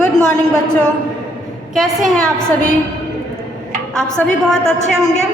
Good morning बच्चों, कैसे हैं आप सभी? आप सभी बहुत अच्छे होंगे।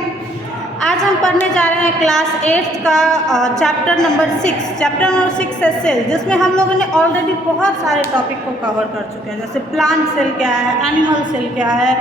आज हम पढ़ने जा रहे हैं क्लास 8 का चैप्टर नंबर 6 है सेल, जिसमें हम लोगों ने ऑलरेडी बहुत सारे टॉपिक को कवर कर चुके हैं। जैसे प्लांट सेल क्या है, एनिमल सेल क्या है,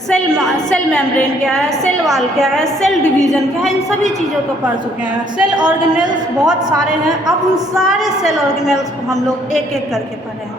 सेल मेम्ब्रेन क्या है, सेल वॉल क्या है, सेल डिवीज़न क्या है, इन सभी चीज़ों को पढ़ चुके हैं। सेल ऑर्गेनेल्स बहुत सारे हैं। अब उन सारे सेल ऑर्गेनेल्स को हम लोग एक एक करके पढ़े हैं,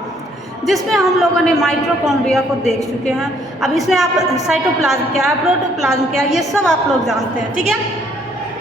जिसमें हम लोगों ने माइटोकॉन्ड्रिया को देख चुके हैं। अब इसमें आप साइटोप्लाज्म क्या है, प्रोटोप्लाज्म क्या है, ये सब आप लोग जानते हैं। ठीक है,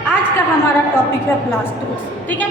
आज का हमारा टॉपिक है प्लास्टिड्स। ठीक है,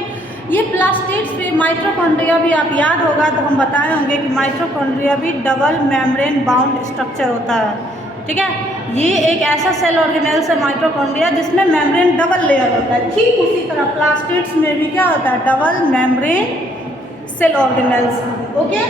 ये प्लास्टिड्स भी माइटोकॉन्ड्रिया भी आप याद होगा तो हम बताए होंगे कि माइटोकॉन्ड्रिया भी डबल मेम्ब्रेन बाउंड स्ट्रक्चर होता है। ठीक है, ये एक ऐसा सेल ऑर्गेनेल्स है माइटोकॉन्ड्रिया जिसमें मेम्ब्रेन डबल लेयर होता है। ठीक उसी तरह प्लास्टिड्स में भी क्या होता है, double membrane cell organelles. Okay,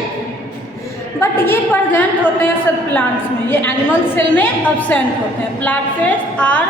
but ये प्रेजेंट होते हैं सब प्लांट्स में, ये एनिमल सेल में अब्सेंट होते हैं। Plant cells are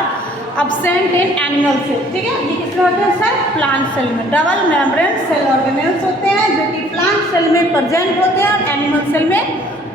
absent in animal cell. ठीक है, ये किसमें होते हैं सर? प्लांट सेल में। डबल मेम्ब्रेन सेल ऑर्गेनेल्स होते हैं जो कि प्लांट सेल में प्रेजेंट होते हैं और एनिमल सेल में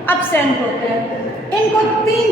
अब्सेंट होते हैं। इनको तीन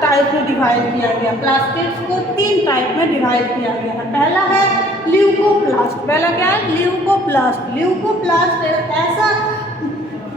टाइप में डिवाइड किया गया। प्लास्टिड्स को 3 टाइप में डिवाइड किया गया है। पहला है ल्यूकोप्लास्ट। पहला क्या है? ल्यूकोप्लास्ट। ल्यूकोप्लास्ट ऐसा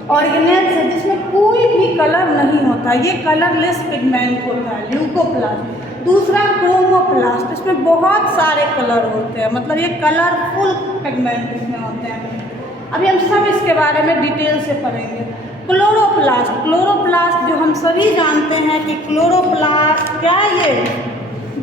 ऑर्गेनेल्स है जिसमें कोई भी कलर नहीं होता, ये कलरलेस पिगमेंट होता है ल्यूकोप्लास्ट। दूसरा क्रोमोप्लास्ट, इसमें बहुत सारे कलर होते हैं, मतलब ये कलरफुल पिगमेंट इसमें होते हैं। अभी हम सब इसके बारे में डिटेल से पढ़ेंगे। क्लोरोप्लास्ट। क्लोरोप्लास्ट जो हम सभी जानते हैं कि क्लोरोप्लास्ट क्या है, ये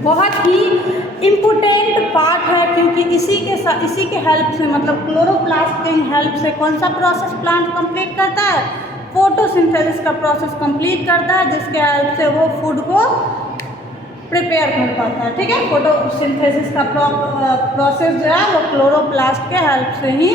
बहुत ही इम्पोर्टेंट पार्ट है, क्योंकि इसी के हेल्प से, मतलब क्लोरोप्लास्ट के हेल्प से कौन सा प्रोसेस प्लांट कंप्लीट करता है? फोटोसिंथेसिस का प्रोसेस कंप्लीट करता है, जिसके हेल्प से वो फूड को प्रिपेयर कर पाता है। ठीक है, फोटोसिंथेसिस का प्रोसेस जो है वो क्लोरोप्लास्ट के हेल्प से ही,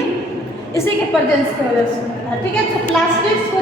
इसी के प्रेजेंस की वजह से होता है। ठीक है, तो प्लास्टिड्स को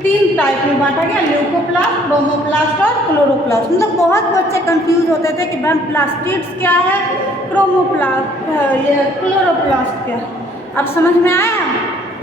तीन टाइप में बांटा गया, ल्यूकोप्लास्ट, क्रोमोप्लास्ट और क्लोरोप्लास्ट। मतलब बहुत बच्चे कंफ्यूज होते थे कि मैम प्लास्टिड्स क्या है, क्रोमोप्लास्ट, ये क्लोरोप्लास्ट क्या है। अब समझ में आया?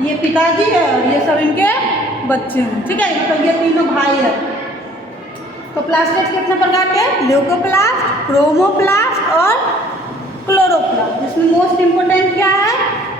ये पिताजी है और ये सब इनके बच्चे हैं। ठीक है, तो ये तीनों भाई है। तो प्लास्टिड्स कितने प्रकार के? ल्यूकोप्लास्ट, क्रोमोप्लास्ट और क्लोरोप्लास्ट। जिसमें मोस्ट इम्पोर्टेंट क्या है?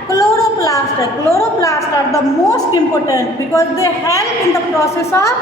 क्लोरोप्लास्ट है। Chloroplast are the most important because they help in the process of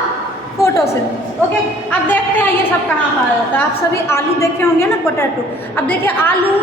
photosynthesis. Okay, अब देखते हैं ये सब कहाँ पाया जाता है। आप सभी आलू देखे होंगे ना, पोटैटो। अब देखिए आलू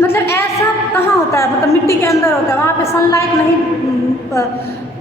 मतलब ऐसा कहाँ होता है, मतलब मिट्टी के अंदर होता है, वहाँ पे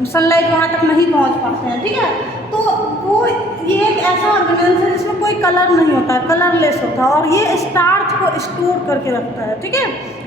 सनलाइट वहाँ तक नहीं पहुँच पाते हैं। ठीक है, तो वो ये एक ऐसा ऑर्गेनेल्स है जिसमें कोई कलर नहीं होता है, कलरलेस होता है, और ये स्टार्च को स्टोर करके रखता है। ठीक है,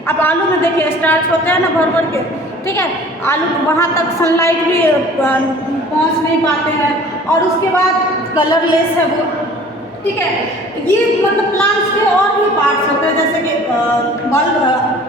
अब आलू में देखिए स्टार्च होते हैं ना भर भर के। ठीक है, आलू वहाँ तक सनलाइट भी पहुँच नहीं पाते हैं, और उसके बाद कलरलेस है वो। ठीक है, ये मतलब प्लांट्स के और भी पार्ट्स होते हैं, जैसे कि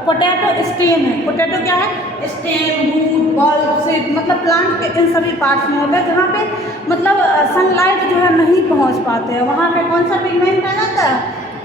पोटैटो स्टेम है। पोटैटो क्या है? स्टेम, रूट, बल्ब, सीड, मतलब प्लांट के इन सभी पार्ट्स में होता है जहाँ पे मतलब सनलाइट जो है नहीं पहुँच पाते हैं, वहाँ पे कौन सा पिगमेंट आ जाता है?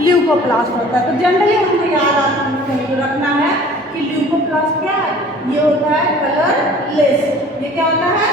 ल्यूकोप्लास्ट होता है। तो जनरली हमको याद रखना है कि ल्यूकोप्लास्ट क्या है? ये होता है कलरलेस। ये क्या होता है?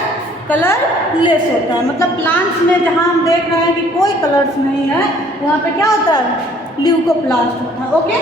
कलरलेस होता है। मतलब प्लांट्स में जहाँ हम देख रहे हैं कि कोई कलर्स नहीं है, वहाँ पे क्या होता है? ल्यूकोप्लास्ट होता है। ओके,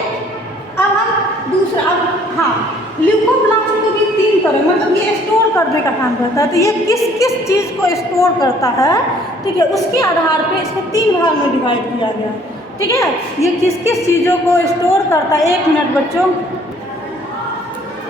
अब हम दूसरा, अब हाँ, ल्यूकोप्लास्ट को भी 3 तरह, मतलब ये स्टोर करने का काम करता है। तो ये किस किस चीज़ को स्टोर करता है, ठीक है, उसके आधार पे इसको 3 भाग में डिवाइड किया गया। ठीक है, ये किस किस चीज़ों को स्टोर करता है? 1 मिनट बच्चों,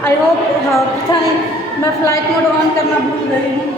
आई होप पता नहीं मैं फ्लाइट मोड ऑन करना भूल गई हूँ।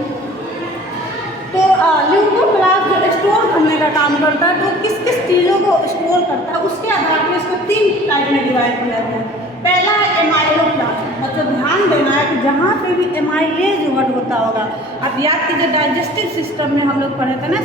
तो ल्यूकोप्लास्ट जो स्टोर करने का काम करता है, तो किस किस चीज़ों को स्टोर करता है, उसके आधार पर इसको 3 टाइप में डिवाइड किया गया है। पहला है एमाइलोप्लास्ट। मतलब ध्यान देना है कि जहाँ पे भी एमाइलेज वर्ड होता होगा, आप याद कीजिए डाइजेस्टिव सिस्टम में हम लोग पढ़े थे ना,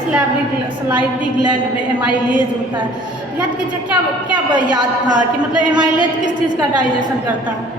सलाइवरी ग्लैंड में एमाइलेज होता है। याद कीजिए क्या क्या याद था कि मतलब एमाइलेज किस चीज़ का डाइजेशन करता है?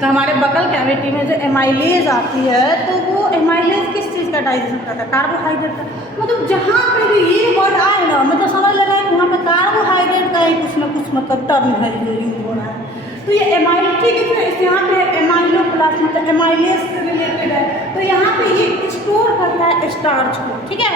तो हमारे बकल कैविटी में जो एमाइलेज आती है, तो वो एमाइलेज किस चीज़ का डाइजेशन करता है? कार्बोहाइड्रेट का। मतलब जहाँ पे भी ये वर्ड आए ना, मतलब समझ लेना है कि वहाँ पे कार्बोहाइड्रेट का ही कुछ ना कुछ मतलब टर्म है जो यूज हो रहा है। तो ये एमाइलेज, ठीक है, यहाँ पे एमाइलोप्लास्ट मतलब एमाइलेज से रिलेटेड है। तो यहाँ पे ये स्टोर करता है स्टार्च को, ठीक है।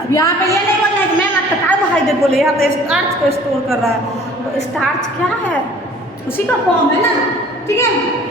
अब यहाँ पे ये नहीं बोलना है कि मैम आप तो कार्बोहाइड्रेट बोले, यहाँ पे स्टार्च को स्टोर कर रहा है। तो स्टार्च क्या है, उसी का फॉर्म है ना, ठीक है।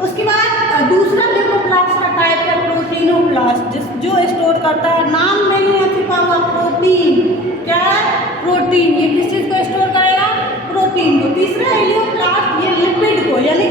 उसके बाद दूसरा ल्यूकोप्लास्ट का टाइप है प्रोटीनोप्लास्ट, जो स्टोर करता है, नाम में ही है छिपा हुआ प्रोटीन। क्या है, प्रोटीन। ये किस चीज़ को स्टोर करेगा, प्रोटीन को। तीसरा हेलियोप्लास्ट ये लिपिड को, यानी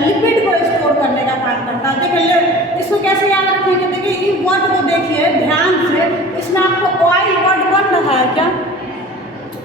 लिपिड को स्टोर करने का काम करता है। देखिए इसको कैसे याद रखेंगे, देखिए ये वर्ड को देखिए ध्यान से, इसमें आपको ऑयल वर्ड बन रहा है क्या,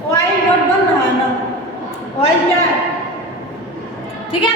ऑयल वर्ड बन रहा है ना, ऑयल क्या है, ठीक है।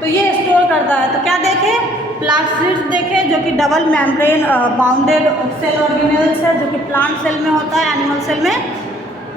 तो ये स्टोर करता है। तो क्या देखे, प्लास्टिड्स देखे जो कि double membrane bounded cell organelles है, जो कि प्लांट सेल में होता है, एनिमल सेल में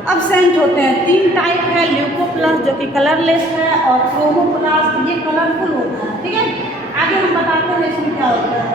अब्सेंट होते हैं। 3 टाइप है, ल्यूकोप्लास्ट जो कि कलरलेस है, और क्रोमोप्लास्ट ये कलरफुल होता है, ठीक है। आगे हम बताते हैं इसमें क्या होता है,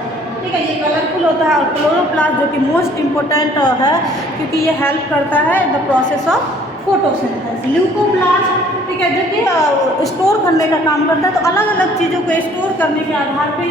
ठीक है। ये कलरफुल होता है। और क्लोरोप्लास्ट जो कि मोस्ट इम्पोर्टेंट है, क्योंकि ये हेल्प करता है the process of photosynthesis. Leucoplast, ठीक है, जो कि स्टोर करने का काम करता है। तो अलग अलग चीज़ों को स्टोर करने के आधार पे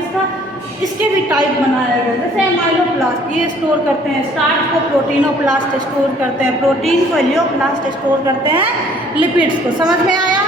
इसके भी टाइप बनाया गया। जैसे एमाइलोप्लास्ट ये स्टोर करते हैं, स्टार्च को प्रोटीनोप्लास्ट स्टोर करते हैं, प्रोटीन को हेलियोप्लास्ट स्टोर करते हैं, लिपिड्स को। समझ में आया।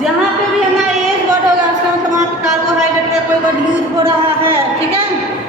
जहाँ पे भी हमारा ये वर्ड होगा उसका मतलब वहाँ पे कार्बोहाइड्रेट का कोई वर्ड यूज हो रहा है, ठीक है।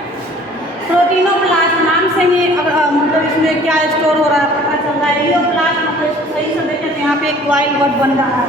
प्रोटीनोप्लास्ट नाम से ही मतलब इसमें क्या स्टोर हो रहा है पता चल रहा है। हेलियोप्लास्ट मतलब इसको सही से देखें तो यहाँ पे एक वाइल्ड वर्ड बन रहा है,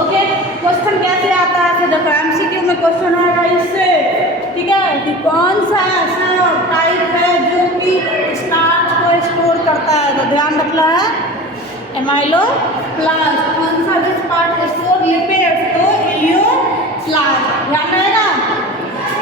ओके। क्वेश्चन कैसे आता है, जब एमसीक्यू में क्वेश्चन आएगा इससे, ठीक है, कि कौन सा ऐसा टाइप है जो कि स्टार्च को स्टोर करता है, तो ध्यान रखना है एमाइलोप्लास्ट। कौन सा दिस पार्ट स्टोर लिपिड्स, तो हेलियोप्लास्ट, ध्यान रहेगा।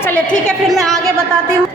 चलिए ठीक है, फिर मैं आगे बताती हूँ।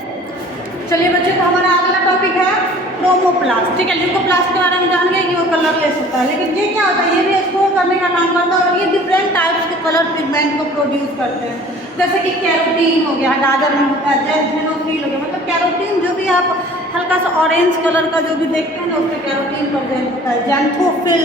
चलिए बच्चों, तो हमारा अगला टॉपिक है क्रोमोप्लास्ट, ठीक है। ल्यूकोप्लास्ट के बारे में जान गए कि वो कलरलेस होता है, लेकिन ये क्या होता है, ये भी स्टोर करने का काम करता है। और ये डिफरेंट टाइप्स के कलर पिगमेंट को प्रोड्यूस करते हैं, जैसे कि कैरोटीन हो गया, गाजर में होता है, जेनोफिल हो गया। मतलब कैरोटीन जो भी आप हल्का सा ऑरेंज कलर का जो भी देखते हैं ना, उसमें कैरोटीन प्रेजेंट होता है। जेंथोफिल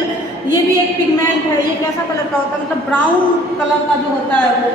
ये भी एक पिगमेंट है। ये कैसा कलर का होता है, मतलब ब्राउन कलर का जो होता है वो।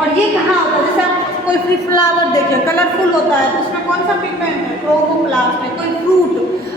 और ये कहाँ होता है, जैसे आप कोई फ्री फ्लावर देखिए कलरफुल होता है, तो उसमें कौन सा पिगमेंट है, क्रोमोप्लास्ट है। कोई फ्रूट,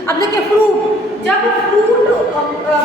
अब देखिए फ्रूट, जब फ्रूट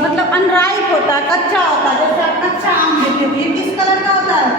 मतलब अनराइप होता है, कच्चा होता है, जैसे आप कच्चा आम देखिए तो ये किस कलर का होता है,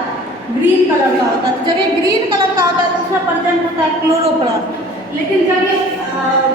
ग्रीन कलर का होता है। तो जब ये ग्रीन कलर का होता है तो उसमें प्रेजेंट होता है क्लोरोप्लास्ट। लेकिन जब ये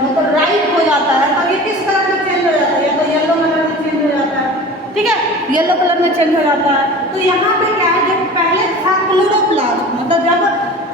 मतलब राइप हो जाता है तो ये किस कलर में चेंज हो जाता है, या तो येलो कलर में चेंज हो जाता है, ठीक है, येलो कलर में चेंज हो जाता है। तो यहाँ पे क्या है, जब पहले था क्लोरोप्लास्ट, मतलब जब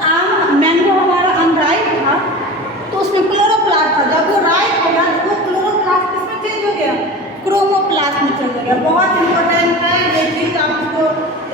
आम मैंगो हमारा अनराइप था तो उसमें क्लोरोप्लास्ट था। जब वो राइप हो गया तो वो क्लोरोप्लास्ट किसमें चेंज हो गया, क्रोमोप्लास्ट में चेंज हो गया। बहुत इंपॉर्टेंट है ये चीज़, आप इसको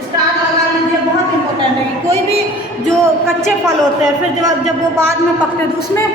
स्टार लगा लीजिए, बहुत इंपॉर्टेंट है कि कोई भी जो कच्चे फल होते हैं फिर जब वो बाद में पकते हैं तो उसमें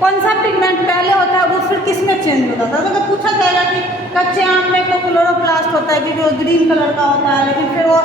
कौन सा पिगमेंट पहले होता है वो फिर किस में चेंज होता है। तो अगर पूछा जाएगा कि कच्चे आम में तो क्लोरोप्लास्ट होता है क्योंकि वो ग्रीन कलर का होता है, लेकिन फिर वो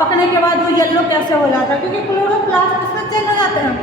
पकने के बाद वो येलो कैसे हो जाता है, क्योंकि क्लोरोप्लास्ट किसमें चेंज हो जाते हैं,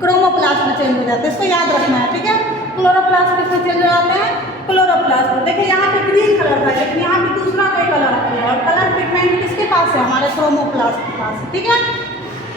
क्रोमोप्लास्ट में चेंज हो जाते हैं। इसको याद रखना है, ठीक है। क्लोरोप्लास्ट किसमें चेंज हो जाते हैं, क्लोरोप्लास्ट। देखिए यहाँ पे ग्रीन कलर का, लेकिन यहाँ पे दूसरा कोई कलर है, और कलर पिगमेंट किसके पास है, हमारे क्रोमोप्लास्ट के पास, ठीक है।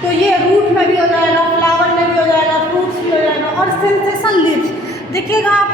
तो ये रूट में भी हो जाएगा, फ्लावर में भी हो जाएगा, फ्रूट्स भी हो जाएगा। और सेंसेशन लीव्स देखिएगा आप,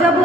जब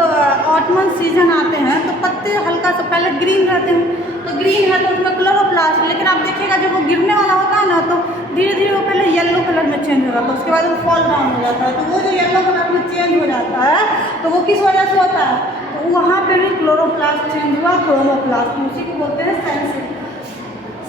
ऑटमन सीजन आते हैं तो पत्ते हल्का सा पहले ग्रीन रहते हैं, तो ग्रीन है तो उसमें क्लोरोप्लास्ट। लेकिन आप देखिएगा जब वो गिरने वाला होता है ना तो धीरे धीरे वो पहले येलो कलर में चेंज हो जाता है, उसके बाद वो फॉल डाउन हो जाता है। तो वो जो येलो कलर में चेंज हो जाता है तो वो किस वजह से होता है, तो वहाँ पर भी क्लोरोप्लास्ट चेंज हुआ क्रोमोप्लास्ट, उसी को बोलते हैं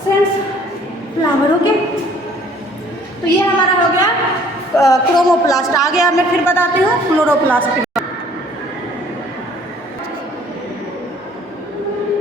सेंस फ्लावर, ओके। तो ये हमारा हो गया क्रोमोप्लास्ट। आगे अब मैं फिर बताती हूँ क्लोरोप्लास्ट के।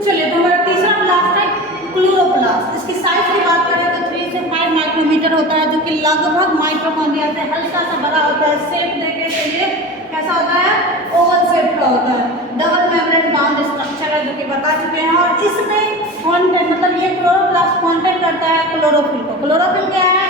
चलिए, तो हमारा तीसरा प्लास्ट है क्लोरोप्लास्ट। इसकी साइज की बात करें तो 3 से 5 माइक्रोमीटर होता है, जो कि लगभग माइटोकॉन्ड्रिया से हल्का सा बड़ा होता है। शेप देखे तो ये कैसा होता है, ओवल शेप का होता है। डबल मेम्ब्रेन बाउंड स्ट्रक्चर है, जो कि बता चुके हैं। और इसमें कॉन्टेंट मतलब ये क्लोरोप्लास्ट कॉन्टेंट करता है क्लोरोफिल को। क्लोरोफिल क्या है,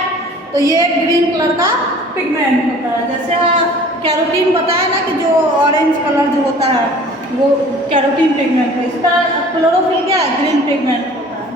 तो ये ग्रीन कलर का पिगमेंट होता है। जैसे कैरोटीन बताया ना कि जो ऑरेंज कलर जो होता है वो कैरोटीन पिगमेंट है, इसका क्लोरोफिल क्या है, ग्रीन पिगमेंट होता है।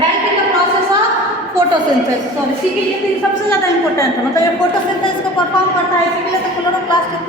Help in the process of photosynthesis, और इसी के लिए तो सबसे ज़्यादा इंपॉर्टेंट है, मतलब ये फोटोसिंथेसिस को परफॉर्म करता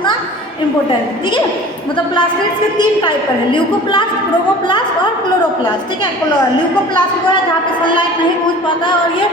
उतना इम्पोर्टेंट, ठीक है। मतलब प्लास्टिड्स के 3 टाइप है, ल्यूकोप्लास्ट, क्रोमोप्लास्ट और क्लोरोप्लास्ट, ठीक है। ल्यूकोप्लास्ट वो है जहाँ पे सनलाइट नहीं पहुँच पाता है और ये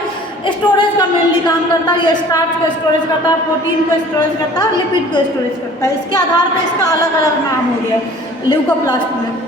स्टोरेज का मेनली काम करता है। ये स्टार्च को स्टोरेज करता है, प्रोटीन को स्टोरेज करता है, लिपिड को स्टोरेज करता है। इसके आधार पर इसका अलग अलग नाम हो गया ल्यूकोप्लास्ट में।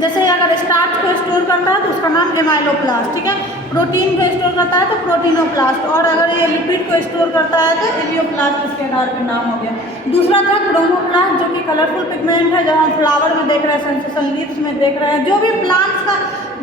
जैसे अगर स्टार्च को स्टोर करता है तो उसका नाम एमाइलोप्लास्ट, ठीक है। प्रोटीन को स्टोर करता है तो प्रोटीनोप्लास्ट, और अगर ये लिपिड को स्टोर करता है तो इलियोप्लास्ट इसके आधार पर नाम हो गया। दूसरा था क्रोमोप्लास्ट, जो कि कलरफुल पिगमेंट है, जब हम फ्लावर में देख रहे हैं, सेंसेशन लीव्स में देख रहे हैं, जो भी प्लांट्स का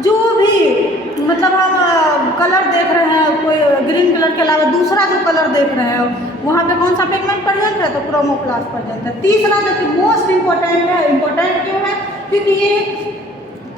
जो भी मतलब हम कलर देख रहे हैं, कोई ग्रीन कलर के अलावा दूसरा जो कलर देख रहे हैं वहाँ पे कौन सा पिगमेंट प्रेजेंट है, तो क्रोमोप्लास्ट प्रेजेंट है। तीसरा जो कि मोस्ट इम्पोर्टेंट है, इम्पोर्टेंट क्यों है, क्योंकि ये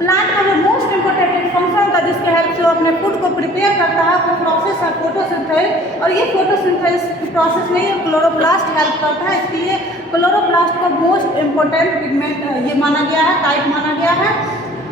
प्लांट का जो मोस्ट इम्पोर्टेंट फंक्शन होता है जिसके हेल्प से वो अपने फूड को प्रिपेयर करता है, वो प्रोसेस है फोटोसिंथेसिस, और ये फोटोसिंथेसिस प्रोसेस में ये क्लोरोप्लास्ट हेल्प करता है। इसलिए क्लोरोप्लास्ट को मोस्ट इम्पोर्टेंट पिगमेंट ये माना गया है, टाइप माना गया है।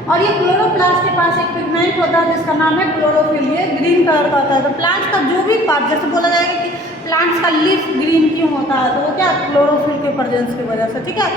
और ये क्लोरोप्लास्ट के पास एक पिगमेंट होता है जिसका नाम है क्लोरोफिल, ये ग्रीन कलर का होता है। तो प्लांट्स का जो भी पार्ट, जैसे बोला जाएगा कि प्लांट्स का लीफ ग्रीन क्यों होता है, तो वो क्या क्लोरोफिल के प्रेजेंस की वजह से, ठीक है।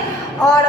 और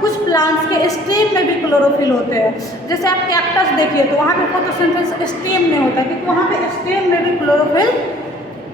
कुछ प्लांट्स के स्टेम में भी क्लोरोफिल होते हैं। जैसे आप कैक्टस देखिए तो वहाँ पे फोटोसिंथेसिस स्टेम में होता है, क्योंकि वहाँ पे स्टेम में भी क्लोरोफिल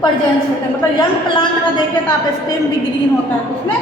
प्रेजेंस होते हैं। मतलब यंग प्लांट का देखिए तो आप स्टेम भी ग्रीन होता है तो उसमें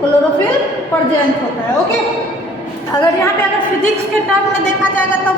क्लोरोफिल प्रेजेंट होता है, ओके। अगर यहाँ पे अगर फिजिक्स के टर्म में देखा जाएगा तो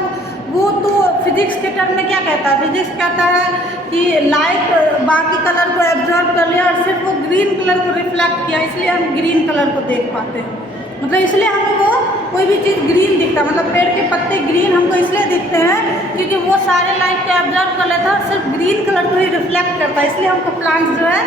वो तो फिजिक्स के टर्म में क्या कहता है, फिजिक्स कहता है कि लाइट बाकी कलर को एब्जॉर्ब कर लिया और सिर्फ वो ग्रीन कलर को रिफ्लेक्ट किया, इसलिए हम ग्रीन कलर को देख पाते हैं। मतलब इसलिए हमको कोई भी चीज़ ग्रीन दिखता है, मतलब पेड़ के पत्ते ग्रीन हमको इसलिए दिखते हैं क्योंकि वो सारे लाइट को एब्जॉर्ब कर लेता है और सिर्फ ग्रीन कलर को ही रिफ्लेक्ट करता है, इसलिए हमको प्लांट्स जो है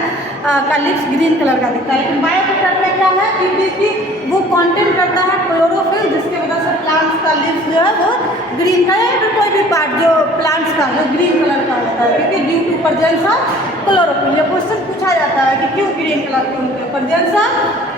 का लिप्स ग्रीन कलर का दिखता है। लेकिन बायो के टर्म में क्या है क्योंकि वो कंटेंट करता है क्लोरोफिल, जिसकी वजह से प्लांट्स का लिप्स जो है वो ग्रीन का है। तो कोई भी पार्ट जो प्लांट्स का जो ग्रीन कलर का होता है क्योंकि due to presence of chlorophyll. ये क्वेश्चन पूछा जाता है कि क्यों ग्रीन कलर के प्रेजेंस ऑफ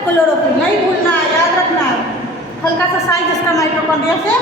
क्लोरोफिल, नहीं भूलना है, याद रखना है। हल्का सा साइज इसका माइटोकॉन्ड्रिया से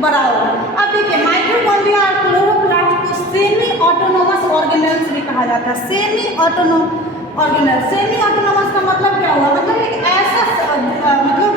बड़ा होगा। अब देखिए माइटोकॉन्ड्रिया और क्लोरोप्लास्ट को सेमी ऑटोनोमस ऑर्गेनेल्स भी कहा जाता है। Semi autonomous organelle, semi autonomous का मतलब क्या हुआ, मतलब एक ऐसा मतलब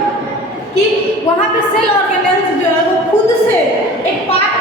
कि वहाँ पे सेल ऑर्गेनेल्स जो है वो खुद से एक पार्ट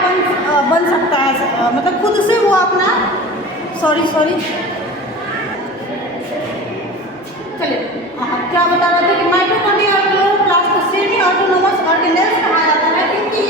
बन सकता है, मतलब खुद से वो अपना सॉरी चलिए क्या बता रहे थे कि माइटोकॉन्ड्रिया और क्लोरोप्लास्ट को सेमी ऑटोनोमस ऑर्गेनेल्स कहा जाता है क्योंकि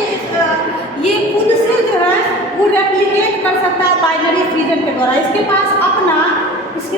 ये खुद से जो है वो रेप्लिकेट कर सकता है बाइनरी फ्यूजन के द्वारा। इसके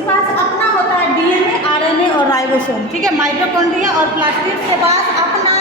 पास अपना होता है डीएनए, आरएनए और राइबोसोम, ठीक है। माइटोकॉन्ड्रिया और प्लास्टिड के पास अपना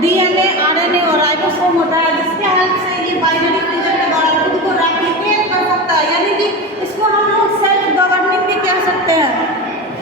डीएनए, आरएनए और राइबोसोम होता है, जिसके हेल्प से ये बाइनरी फ्यूजन के द्वारा खुद को रेप्लिकेट कर सकता है। यानी कि इसको हम लोग सेल्फ गवर्निंग भी कह सकते हैं,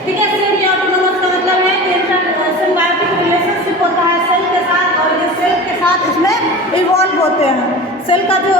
ठीक है। सेमी ऑटोनोमस का मतलब है कि सिम्बायोटिक रिलेशनशिप होता है सेल के साथ, और ये सेल के साथ इसमें इवॉल्व होते हैं। सेल का जो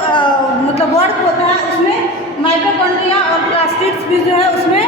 मतलब वर्क होता है उसमें माइटोकॉन्ड्रिया और प्लास्टिड्स भी जो है उसमें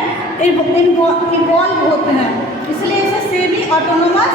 इन्वॉल्व होते हैं, इसलिए इसे सेमी ऑटोनोमस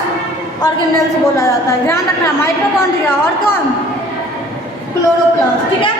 ऑर्गेनेल्स बोला जाता है। ध्यान रखना, माइटोकॉन्ड्रिया और कौन, क्लोरोप्लास्ट, ठीक है,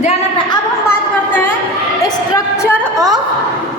ध्यान रखना। अब हम बात करते हैं स्ट्रक्चर ऑफ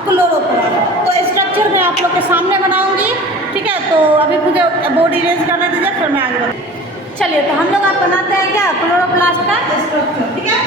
क्लोरोप्लास्ट। तो स्ट्रक्चर मैं आप लोग के सामने बनाऊंगी, ठीक है। तो अभी मुझे बोर्ड इरेज करने दीजिए, फिर मैं आगे बढ़ूँ। चलिए तो हम लोग आप बनाते हैं क्या क्लोरोप्लास्ट का स्ट्रक्चर, ठीक है।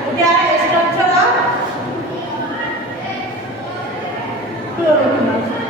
तो क्या है स्ट्रक्चर ऑफ क्लोरोप्लास्ट,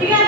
ठीक है।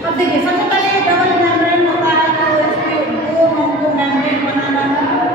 अब देखिए सबसे पहले डबल मेम्ब्रेन होता है, तो इसके दो हमको मेम्ब्रेन बनाना है।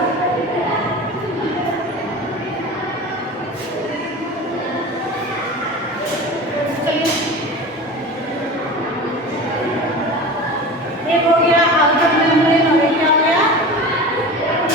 एक हो गया आउटर मेम्ब्रेन और एक क्या हो गया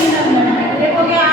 इनर मेम्ब्रेन। एक हो गया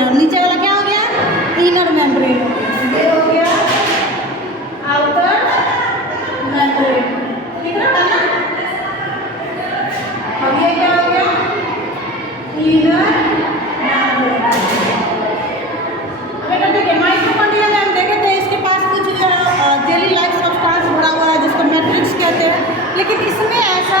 रहते हैं, लेकिन इसमें ऐसा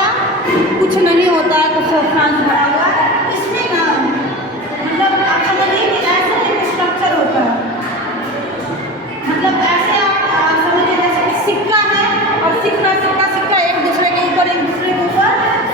कुछ नहीं होता है, कुछ सब्सटेंस भरा हुआ। इसमें ना मतलब आप समझिए कि ऐसा एक स्ट्रक्चर होता है, मतलब ऐसे आप समझिए जैसे कि सिक्का है और सिक्का सिक्का सिक्का एक दूसरे के ऊपर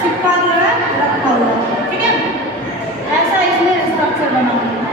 सिक्का जो है रखा हुआ है, ठीक है। ऐसा इसमें स्ट्रक्चर बना हुआ है,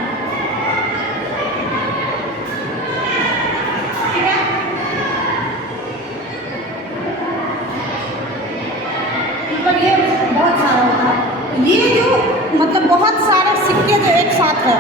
ठीक है। मतलब ये बहुत सारा होता है, ये जो मतलब बहुत सारे सिक्के जो एक साथ है,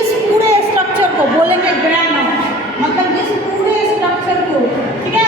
इस पूरे स्ट्रक्चर को बोलेंगे ग्रैनम। मतलब इस पूरे स्ट्रक्चर को, ठीक है,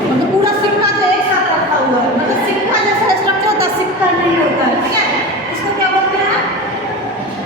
मतलब पूरा सिक्का जो एक साथ रखा हुआ है, मतलब सिक्का जैसा स्ट्रक्चर होता है, सिक्का नहीं होता है, ठीक है। इसको क्या बोलते हैं?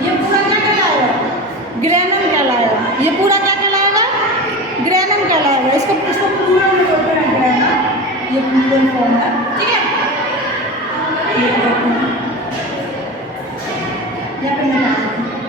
ये पूरा क्या कहलाएगा? ग्रैनम कहलाएगा। ये पूरा क्या कहलाएगा? ग्रैनम कहलाएगा। इसको प्लूरल में बोलते हैं ग्रैनम, ये प्लूरल फॉर्म है, ठीक है।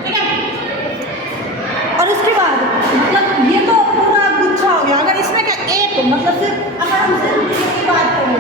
ठीक है। और उसके बाद मतलब ये तो पूरा गुच्छा हो गया। अगर इसमें क्या एक मतलब सिर्फ अगर हम सिर्फ इसकी बात करें,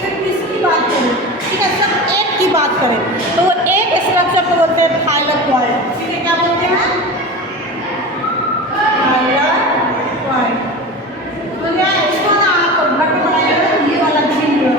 सिर्फ इसकी बात करें, ठीक है, सिर्फ एक की बात करें, तो वो एक स्ट्रक्चर को बोलते हैं थाइलेकोइड, ठीक है। क्या बोलते हैं? थाइलेकोइड। तो क्या इसको ना आप बटन बनाइएगा, ये वाला ग्रीन कलर,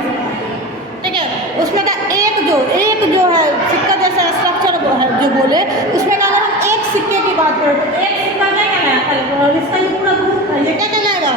ठीक है। उसमें का एक जो है सिक्का जैसा स्ट्रक्चर है जो बोले, उसमें का अगर हम एक सिक्के की बात करें तो एक सिक्का क्या कहलाएगा? और इसका ये पूरा ग्रुप है, ये क्या कहलाएगा?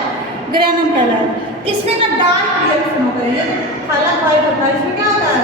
ग्रैनम कहलाएगा। इसमें ना डार्क रिएक्शन होता है, ये थाइलेकोइड होता है, इसमें क्या होता है?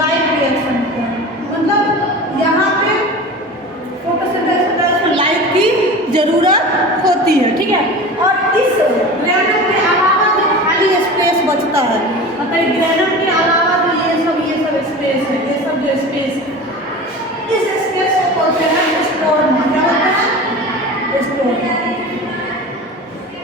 लाइट रिएक्शन होता है। मतलब यहाँ पे फोटोसिंथेसिस होता है, उसमें लाइट की जरूरत होती है, ठीक है। और इस ग्रैनम के अलावा जो खाली स्पेस बचता है, मतलब ग्रैनम के अलावा जो ये सब स्पेस है, ये सब जो स्पेस है, इस स्पेस को बोलते हैं स्टोरमा। क्या बोलते हैं? स्टोरमा।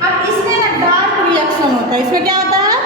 अब इसमें ना डार्क रिएक्शन होता है, इसमें क्या होता है?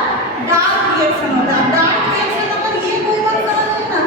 डार्क रिएक्शन होता है। डार्क रिएक्शन मतलब ये कोई बात नहीं ना,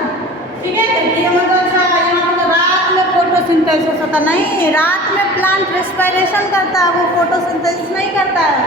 ठीक है। ये मतलब यहाँ पर रात में फोटोसिंथेसिस होता नहीं, रात में प्लांट रेस्पिरेशन करता है, वो फोटोसिंथेसिस नहीं करता है।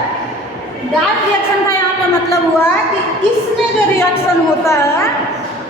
डार्क रिएक्शन का यहाँ पर मतलब हुआ है कि इसमें जो रिएक्शन होता है,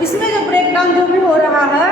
इसमें जो ब्रेकडाउन जो भी हो रहा है,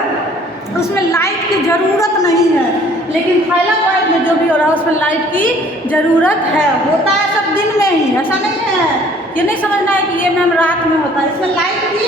उसमें लाइट की ज़रूरत नहीं है, लेकिन थाइलेकोइड में जो भी हो रहा है उसमें लाइट की ज़रूरत है। होता है सब दिन में ही, ऐसा नहीं है। ये नहीं समझना है कि ये मैम रात में होता है, इसमें लाइट की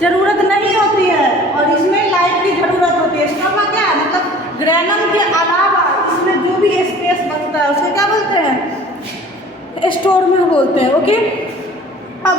ज़रूरत नहीं होती है और इसमें लाइट की ज़रूरत होती है। स्टोरमा क्या है? मतलब ग्रैनम के अलावा इसमें जो भी स्पेस बचता है उसको क्या बोलते हैं? स्टोरमा बोलते हैं, ओके। अब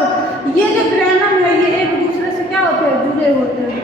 ये जो ग्रैनम है ये एक दूसरे से क्या होते हैं? जुड़े होते हैं,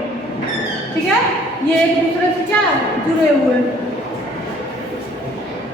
ठीक है। ये एक दूसरे से क्या जुड़े हुए हैं,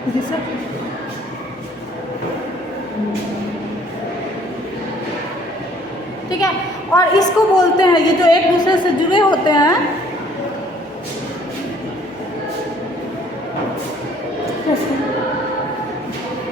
जैसे ठीक है। और इसको बोलते हैं, ये जो एक दूसरे से जुड़े होते हैं,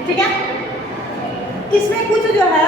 ठीक है। इसमें कुछ जो है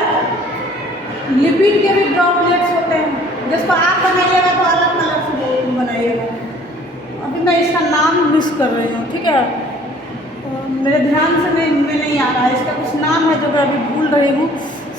लिपिड के भी ड्रॉपलेट्स होते हैं, जिसको आप बनाइएगा तो अलग कलर से बनाइएगा। अभी मैं इसका नाम मिस कर रही हूँ, ठीक है, तो मेरे ध्यान से में नहीं आ रहा है। इसका कुछ नाम है जो मैं अभी भूल रही हूँ,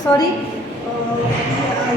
सॉरी।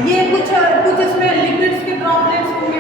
ये कुछ इसमें लिपिड्स के ड्रॉपलेट्स होंगे,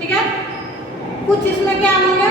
ठीक है। कुछ इसमें क्या होंगे?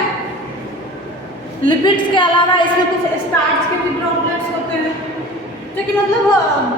लिपिड्स के अलावा इसमें कुछ स्टार्च के भी ड्रॉपलेट्स होते हैं, जो कि मतलब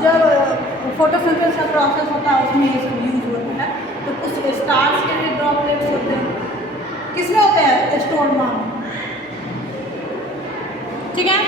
जब फोटोसिंथेसिस का प्रोसेस होता है उसमें ये सब यूज होता है। तो कुछ स्टार्च के भी ड्रॉपलेट्स होते हैं, किसमें होते हैं? स्टोरमा, ठीक है।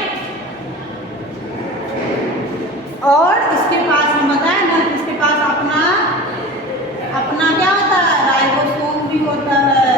और इसके पास हम बताएं ना, इसके पास अपना क्या होता है? राइबोसोम भी होता है,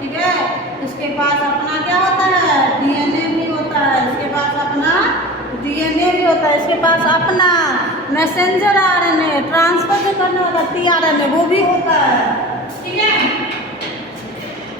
ठीक है। इसके पास अपना क्या होता है? डीएनए भी होता है। इसके पास अपना डीएनए भी होता है। इसके पास अपना मैसेंजर आरएनए ट्रांसफर जो करने वाला टीआरएनए वो भी होता है, ठीक है।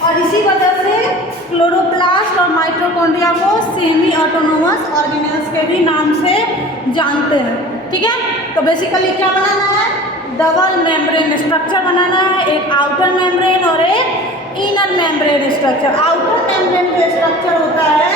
और इसी वजह से क्लोरोप्लास्ट और माइटोकॉन्ड्रिया को सेमी ऑटोनोमस ऑर्गेनेल्स के भी नाम से जानते हैं, ठीक है। तो बेसिकली क्या बनाना है? डबल मेम्ब्रेन स्ट्रक्चर बनाना है, एक आउटर मेम्ब्रेन और एक inner membrane structure. Outer membrane जो स्ट्रक्चर होता है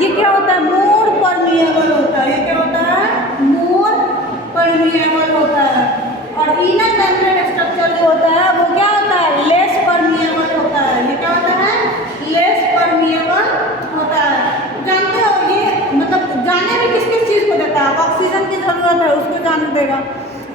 ये क्या होता है? मोर परमिएबल होता है। ये क्या होता है? मोर परमिएबल होता है। और इनर मेम्ब्रेन स्ट्रक्चर जो होता है वो क्या होता है? लेस परमिएबल होता है। ये क्या होता है? लेस परमिएबल होता है। जानते हो ये मतलब जाने में किस किस चीज़ को देता है? ऑक्सीजन की ज़रूरत है उसको जाने देगा,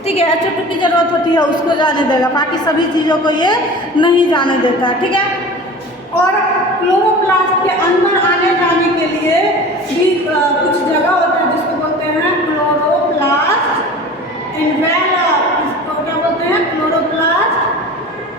ठीक है। H2 की ज़रूरत होती है उसको जाने देगा, बाकी सभी चीज़ों को ये नहीं जाने देता, ठीक है। और क्लोरोप्लास्ट के अंदर आने जाने के लिए भी कुछ जगह होता है जिसको बोलते हैं क्लोरोप्लास्ट इनवेलप। इसको क्या बोलते हैं? Chloroplast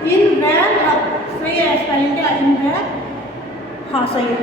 envelope. सही है स्पेलिंग क्या? इनवेलप, हाँ सही है,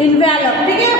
इनवेलप, ठीक है।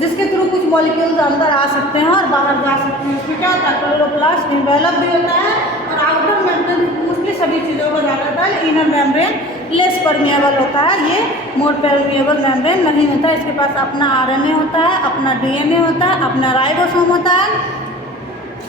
जिसके थ्रू कुछ मॉलिक्यूल्स अंदर आ सकते हैं और बाहर जा सकते हैं। इसमें क्या होता है? क्लोरोप्लास्ट इनवेलप भी होता है। और आउटर मेम्ब्रेन मोस्टली सभी चीज़ों को जाना होता है। इनर मेम्ब्रेन लेस परमिएबल होता है, ये मोर परमिएबल मेम्ब्रेन नहीं होता है। इसके पास अपना आरएनए होता है, अपना डीएनए होता है, अपना राइबोसोम होता है।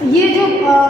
ये जो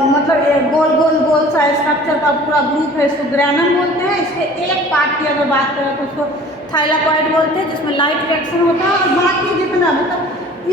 मतलब ये गोल गोल गोल सा स्ट्रक्चर का पूरा ग्रुप है इसको ग्रैनम बोलते हैं। इसके एक पार्ट की अगर बात करें तो उसको थाइलाकॉइड बोलते हैं, जिसमें लाइट रिएक्शन होता है। और बाकी जितना मतलब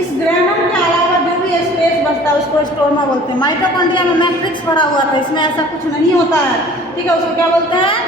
इस ग्रैनम के अलावा जो भी स्पेस बचता है उसको स्टोरमा बोलते हैं। माइटोकॉन्ड्रिया में मैट्रिक्स भरा हुआ था, इसमें ऐसा कुछ नहीं होता है, ठीक है। उसको क्या बोलते हैं?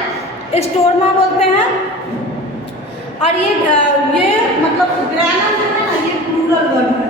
स्टोरमा बोलते हैं। और ये मतलब ग्रैनम जो है ना ये प्लूरल वर्ड है,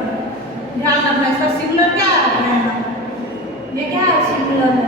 ध्यान रखना। इसका सिंगुलर क्या है? ग्रैनम। ये क्या है? सिंगुलर है,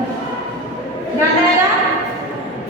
ध्यान रहेगा,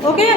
ओके।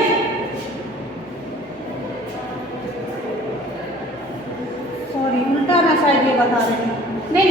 सॉरी उल्टा मैं शायद ये बता रही हूँ, नहीं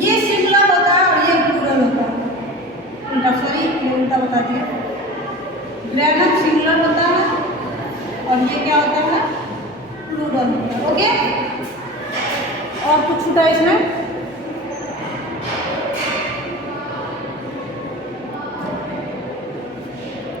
ये सिंगुलर होता है और ये प्लूरल होता है, उल्टा, सॉरी ये उल्टा बता दिया। ग्रैनम सिंगुलर होता है और ये क्या होता है? प्लूरल होता है, ओके। और कुछ छूटा इसमें?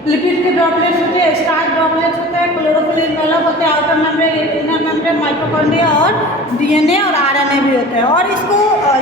लिपिड के ड्रॉपलेट्स होते हैं, स्टार्च ड्रॉपलेट्स होते हैं, क्लोरोफिल इनवेलप होते हैं, outer membrane, inner membrane, mitochondria और डीएनए और आरएनए भी होते हैं। और इसको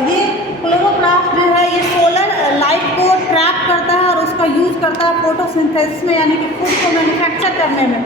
ये क्लोरोप्लास्ट जो है ये सोलर लाइट को ट्रैप करता है और उसका यूज करता है फोटोसिंथेसिस में, यानी कि फूड को मैन्युफैक्चर करने में,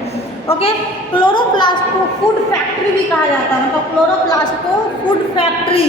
ओके। क्लोरोप्लास्ट को फूड फैक्ट्री भी कहा जाता है, मतलब क्लोरोप्लास्ट को फूड फैक्ट्री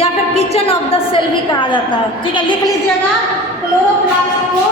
या फिर किचन ऑफ द सेल भी कहा जाता है, ठीक है। लिख लीजिएगा क्लोरोप्लास्ट को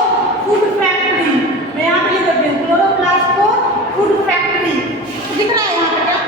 फूड फैक्ट्री, मैं यहाँ पे लिख देती हूँ क्लोरोप्लास्ट को फूड फैक्ट्री, दिख रहा है यहाँ पे क्या?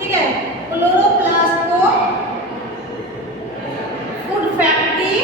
ठीक है, क्लोरोप्लास्ट को फूड फैक्ट्री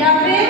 या फिर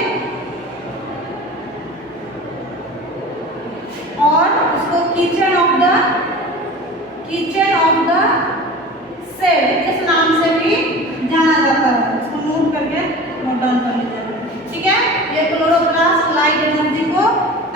और उसको किचन ऑफ द सेल इस नाम से भी जाना जाता है। इसको नोट करके नोट डाउन कर लीजिएगा, ठीक है। ये क्लोरोप्लास्ट लाइट एनर्जी को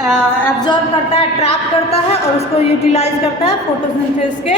एब्जॉर्ब करता है, ट्रैप करता है और उसको यूटिलाइज करता है फोटोसिंथेसिस के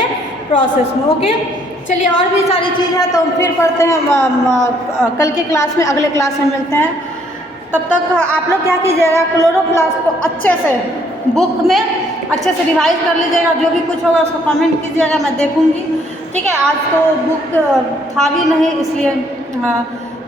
प्रोसेस में, ओके। चलिए और भी सारी चीज़ है तो हम फिर पढ़ते हैं कल के क्लास में, अगले क्लास में मिलते हैं। तब तक आप लोग क्या कीजिएगा, क्लोरोप्लास्ट को अच्छे से बुक में अच्छे से रिवाइज कर लीजिएगा, जो भी कुछ होगा उसको कमेंट कीजिएगा, मैं देखूंगी, ठीक है। आज तो बुक था भी नहीं इसलिए, हाँ,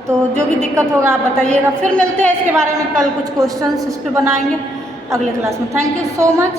तो जो भी दिक्कत होगा आप बताइएगा। फिर मिलते हैं इसके बारे में कल, कुछ क्वेश्चंस इस पर बनाएंगे अगले क्लास में। Thank you so much.